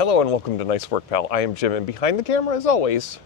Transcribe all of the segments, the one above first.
Hello and welcome to Nice Work, Pal. I am Jim, and behind the camera, as always,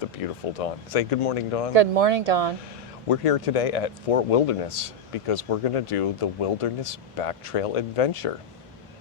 the beautiful Dawn. Say good morning, Dawn. Good morning, Dawn. We're here today at Fort Wilderness because we're going to do the Wilderness Back Trail Adventure.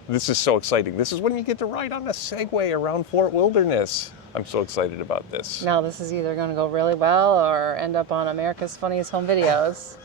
This is so exciting. This is when you get to ride on a Segway around Fort Wilderness. I'm so excited about this. Now, this is either going to go really well or end up on America's Funniest Home Videos.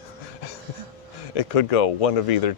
It could go one of either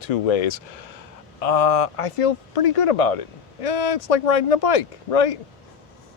two ways. I feel pretty good about it. Yeah, it's like riding a bike, right?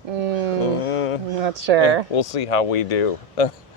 I'm not sure. We'll see how we do.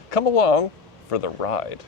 Come along for the ride.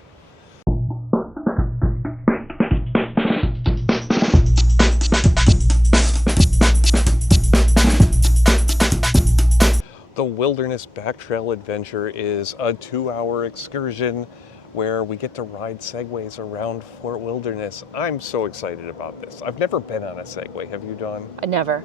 The Wilderness Back Trail Adventure is a 2-hour excursion where we get to ride Segways around Fort Wilderness. I'm so excited about this. I've never been on a Segway. Have you, Dawn? Never.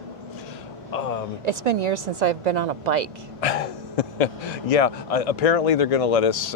It's been years since I've been on a bike. Yeah, apparently they're going to let us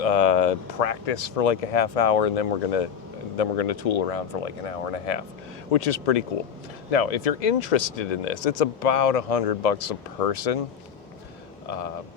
practice for like a half hour, and then we're going to tool around for like an hour and a half, which is pretty cool. Now, if you're interested in this, it's about $100 a person,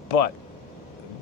but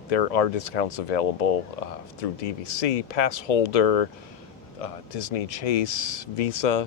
there are discounts available through DVC, Pass Holder, Disney Chase, Visa.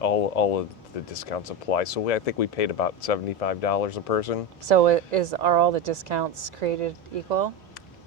All of the discounts apply. So I think we paid about $75 a person. So are all the discounts created equal?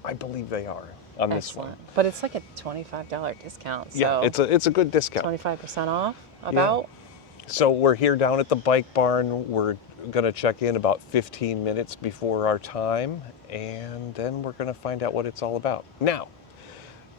I believe they are on this one. But it's like a $25 discount. So Yeah, it's a good discount. 25% off, about? Yeah. So we're here down at the bike barn. We're going to check in about 15 minutes before our time, and then we're going to find out what it's all about. Now,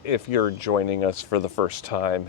if you're joining us for the first time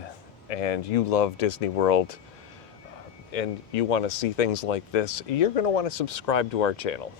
and you love Disney World and you want to see things like this, you're going to want to subscribe to our channel.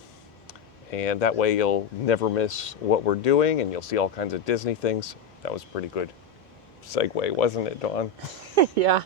And that way you'll never miss what we're doing, and you'll see all kinds of Disney things. That was a pretty good segue, wasn't it, Dawn? Yeah.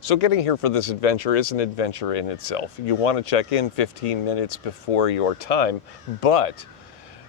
So getting here for this adventure is an adventure in itself. You want to check in 15 minutes before your time, but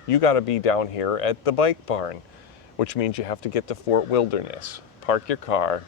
you got to be down here at the bike barn, which means you have to get to Fort Wilderness, park your car,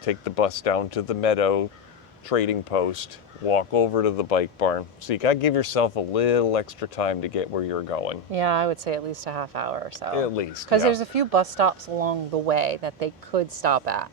take the bus down to the Meadow trading post, walk over to the bike barn. So you got to give yourself a little extra time to get where you're going. Yeah, I would say at least a half hour or so. At least, because yeah. there's a few bus stops along the way that they could stop at.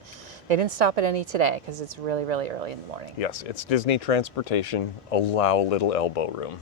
They didn't stop at any today because it's really, really early in the morning. Yes, it's Disney transportation. Allow a little elbow room.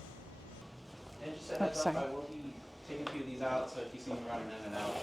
And just a heads up, I will be taking a few of these out, so if you see me running in and out.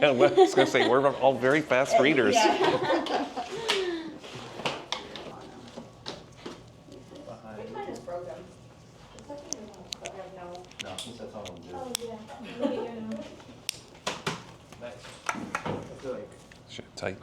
Yeah, well, I was going to say, we're all very fast readers. Yeah. No, since that's all I'm doing. Shit, tight.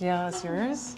Yeah, it's yours?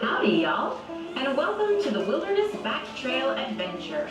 Howdy, y'all, and welcome to the Wilderness Back Trail Adventure.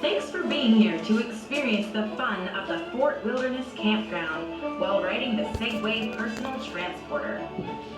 Thanks for being here to experience the fun of the Fort Wilderness Campground while riding the Segway Personal Transporter.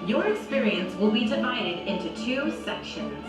Your experience will be divided into 2 sections.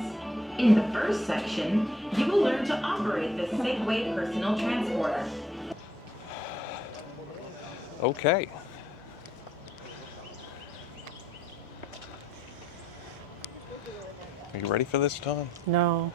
In the first section, you will learn to operate the Segway Personal Transporter. Okay. Are you ready for this, Tom? No.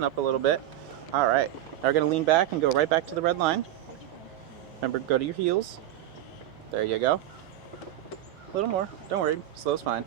Up a little bit. All right. Now we're going to lean back and go right back to the red line. Remember, go to your heels. There you go. A little more. Don't worry. Slow's fine.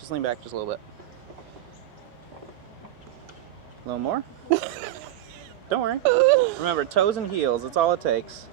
Just lean back just a little bit. A little more. Don't worry. Remember, toes and heels. That's all it takes.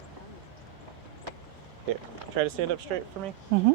Here. Try to stand up straight for me. Mm-hmm.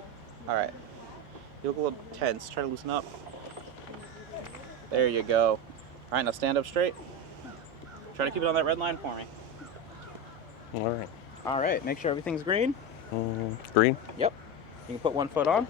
All right. You look a little tense. Try to loosen up. There you go. All right, now stand up straight. Try to keep it on that red line for me. All right. All right, make sure everything's green. Green? Yep. You can put one foot on.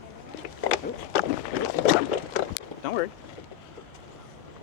Don't worry.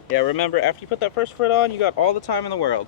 Yeah, remember, after you put that first foot on, you got all the time in the world.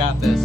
got this.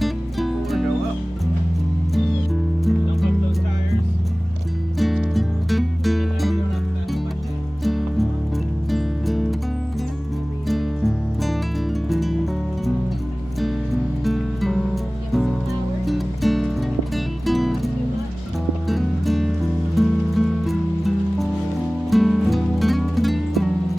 Forward, go up. Dump up those tires. And then we're going up that left hand.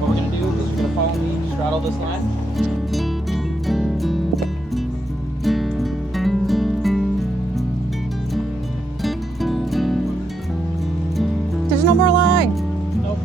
What we're gonna do is you're gonna follow me, straddle this line. There's no more line. Nope.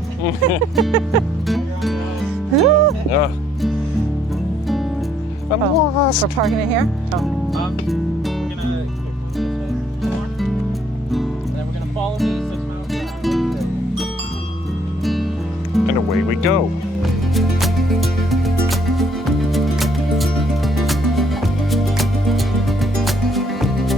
Ah. I'm Oh, lost. we're parking it here? Oh. We're gonna go this way some more. And then we're gonna follow me 6 miles per hour. And away we go.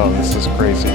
Oh, this is crazy.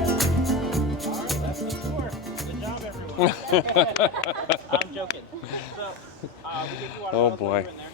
Alright, that's the score. Good job, everyone. I'm joking. So, we gave you water Oh, bottles boy. when you were in there.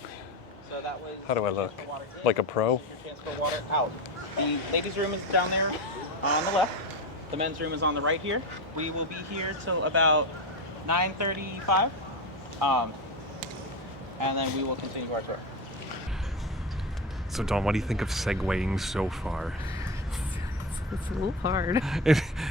So that was How do I look? transfer water in, Like a pro? your transfer water out. The ladies' room is down there on the left. The men's room is on the right here. We will be here till about 9:35. And then we will continue our tour. So, Dawn, what do you think of segwaying so far? It's a little hard.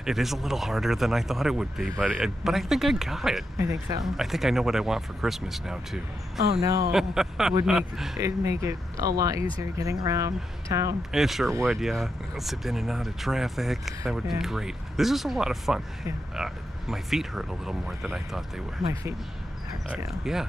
It is a little harder than I thought it would be, but I think I got it. I think so. I think I know what I want for Christmas now too. Oh no. Would make it a lot easier getting around town. It sure would, yeah. Zip in and out of traffic. That would Yeah. be great. This is a lot of fun. Yeah. My feet hurt a little more than I thought they would. My feet hurt too. Yeah,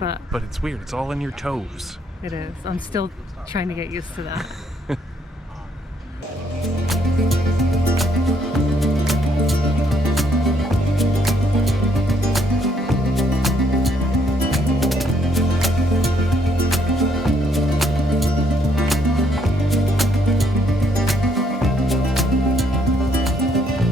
But it's weird. It's all in your toes. it is. I'm still trying to get used to that.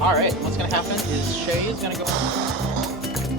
Alright, what's going to happen is Shay is going to go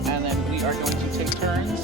and then we are going to take turns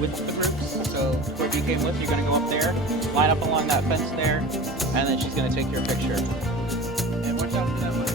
with the groups. So whoever you came with, you're going to go up there, line up along that fence there, and then she's going to take your picture. And watch out for that one.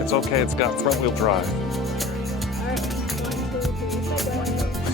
It's okay. It's got front wheel drive.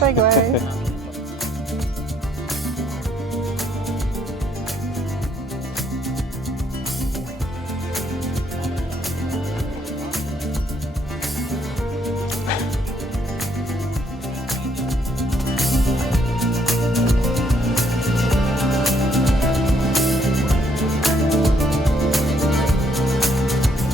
Segway.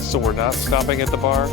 So we're not stopping at the bar?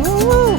Woo!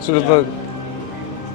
So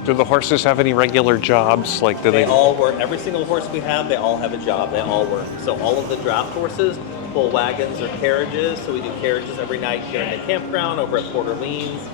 do the horses have any regular jobs? Like, do They they? all work. Every single horse we have, they all have a job. They all work. So all of the draft horses pull wagons or carriages. So we do carriages every night here in the campground over at Port Orleans.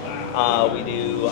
We do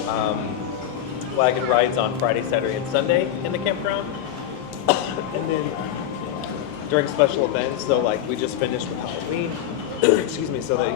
wagon rides on Friday, Saturday, and Sunday in the campground. And then during special events, so like we just finished with Halloween, excuse me, so they,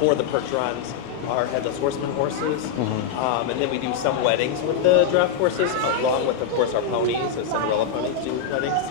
for the perch runs, our headless horseman horses, and then we do some weddings with the draft horses, along with, of course, our ponies. So Cinderella ponies do weddings.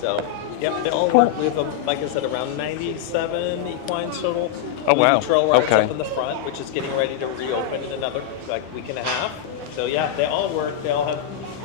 So, yep, they all work. We have, like I said, around 97 equines total. Oh, wow. We do trail rides Okay. up in the front, which is getting ready to reopen in another like week and a half. So yeah, they all work. They all have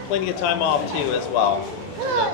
plenty of time off too, as well. So,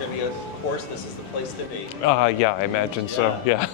if you're a horse, this is the place to be. Yeah, I imagine so. Yeah.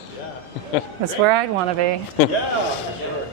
That's where I'd want to be. Yeah, sure.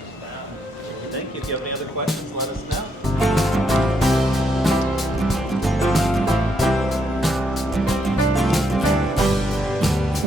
Thank you. If you have any other questions, let us know.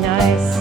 Nice.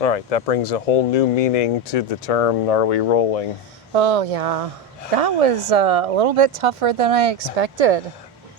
All right, that brings a whole new meaning to the term, are we rolling? Oh, yeah. That was a little bit tougher than I expected.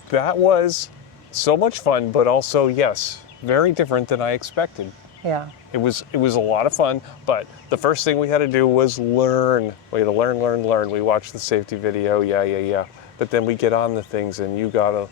That was so much fun, but also, yes, very different than I expected. Yeah. It was a lot of fun, but the first thing we had to do was learn. We had to learn. We watched the safety video, yeah. But then we get on the things and you gotta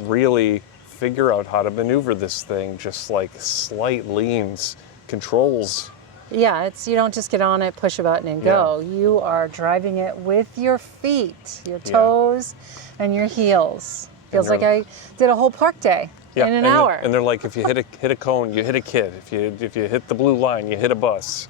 really figure out how to maneuver this thing, just like slight leans, controls. Yeah, you don't just get on it, push a button and go. You are driving it with your feet, your toes, and your heels. Feels like I did a whole park day in an hour. And they're like, if you hit a cone, you hit a kid. If you hit the blue line, you hit a bus.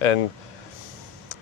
And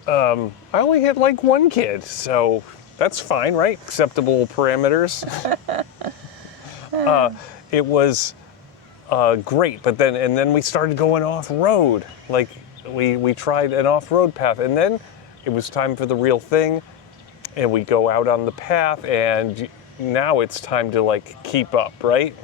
I only hit like one kid, so that's fine, right? Acceptable parameters. It was great, but then we started going off road. Like we tried an off road path, and then it was time for the real thing, and we go out on the path, and now it's time to like keep up, right?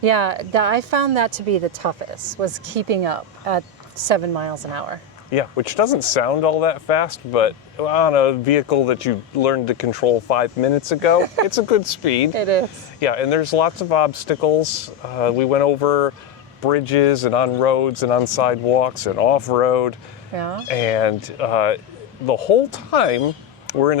Yeah, I found that to be the toughest, was keeping up at 7 miles an hour. Yeah, which doesn't sound all that fast, but on a vehicle that you learned to control 5 minutes ago, it's a good speed. It is. Yeah, and there's lots of obstacles. We went over bridges and on roads and on sidewalks and off-road. Yeah. And the whole time, we're in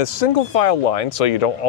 a single file line, so you don't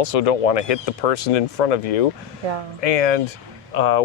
want to hit the person in front of you. Yeah. And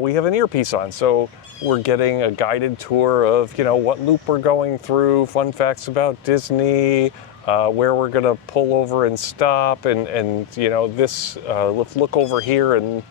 we have an earpiece on, so we're getting a guided tour of, what loop we're going through, fun facts about Disney, where we're gonna pull over and stop, and this, let's look over here, and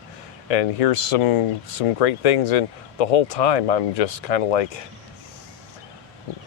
here's some great things. And the whole time I'm just kind of like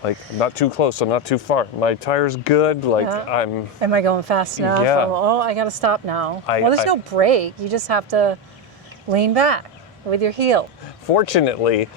I'm not too close, I'm not too far. My tire's good, Am I going fast enough? Yeah. Oh, I gotta stop now. Well, there's no brake. You just have to lean back with your heel. Fortunately,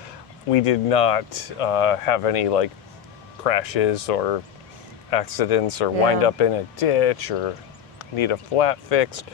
we did not have any crashes or accidents or wind up in a ditch or need a flat fixed.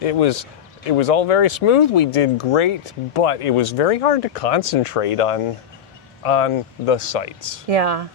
It was all very smooth. We did great, but it was very hard to concentrate on the sights. Yeah.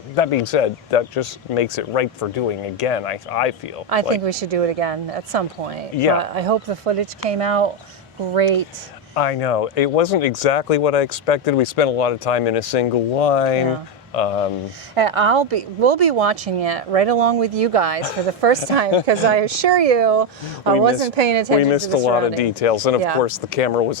That being said, that just makes it ripe for doing again, I feel. I think we should do it again at some point. Yeah. I hope the footage came out great. I know. It wasn't exactly what I expected. We spent a lot of time in a single line. Yeah. We'll be watching it right along with you guys for the first time because I assure you, I wasn't paying attention to We missed the a lot of surroundings. details, and of Yeah. course the camera was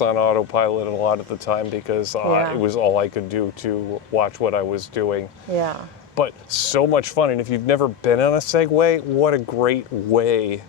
on autopilot a lot of the time because Yeah. it was all I could do to watch what I was doing. Yeah. But so much fun, and if you've never been on a Segway, what a great way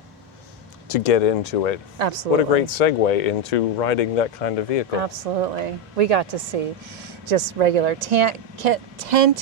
to get into it. Absolutely. What a great segue into riding that kind of vehicle. Absolutely. We got to see just regular tent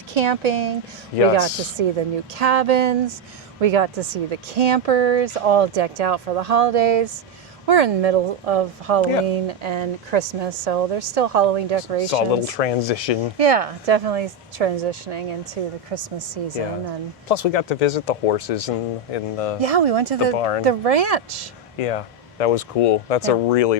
camping. We Yes. got to see the new cabins. We got to see the campers all decked out for the holidays. We're in the middle of Halloween and Christmas, so there's still Halloween decorations. Saw a little transition. Yeah, definitely transitioning into the Christmas season. Yeah. And Plus we got to visit the horses in the yeah, we went to the barn. the ranch. Yeah, that was cool. That's a Yeah. really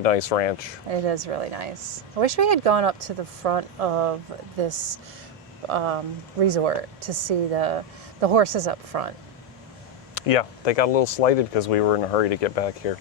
nice ranch. It is really nice. I wish we had gone up to the front of this resort to see the horses up front. Yeah, they got a little slighted because we were in a hurry to get back here.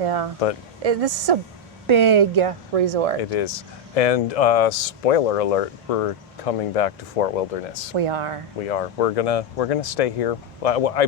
Yeah. But This is a big resort. it is. And spoiler alert, we're coming back to Fort Wilderness. We are. We are. We're gonna stay here.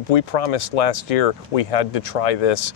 We promised last year we had to try this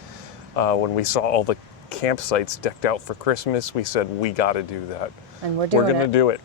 when we saw all the campsites decked out for Christmas. We said we got to do that. And we're doing We're gonna it. do it.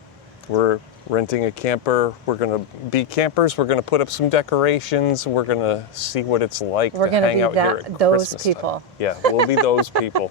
We're renting a camper. We're gonna be campers. We're gonna put up some decorations. We're gonna see what it's like We're to gonna hang be out here at those Christmas people. time. Yeah, we'll be those people.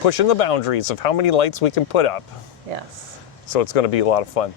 Pushing the boundaries of how many lights we can put up. Yes. So it's going to be a lot of fun.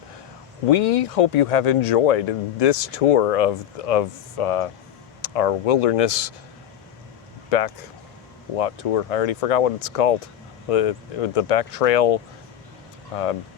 We hope you have enjoyed this tour of our wilderness back lot tour. I already forgot what it's called. The back trail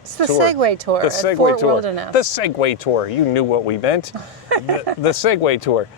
It's the tour. Segway tour The at Segway Fort tour. Wilderness. The Segway tour. You knew what we meant. the Segway tour.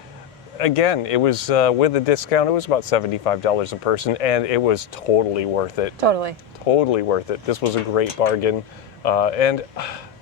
Again, it was with a discount. It was about $75 a person, and it was totally worth it. Totally. Totally worth it. This was a great bargain, and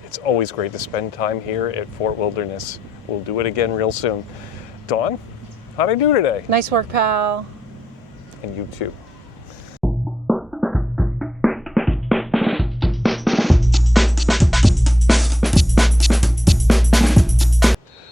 it's always great to spend time here at Fort Wilderness. We'll do it again real soon. Dawn, how'd I do today? Nice work, pal. And you too.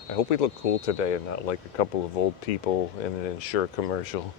I hope we look cool today and not like a couple of old people in an Ensure commercial.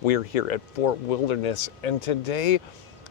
We're here at Fort Wilderness, and today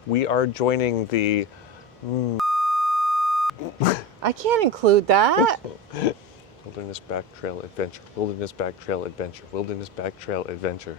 we are joining the I can't include that. Wilderness Back Trail Adventure, Wilderness Back Trail Adventure, Wilderness Back Trail Adventure.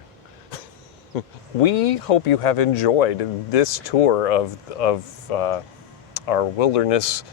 We hope you have enjoyed this tour of our wilderness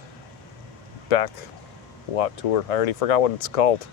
back lot tour. I already forgot what it's called.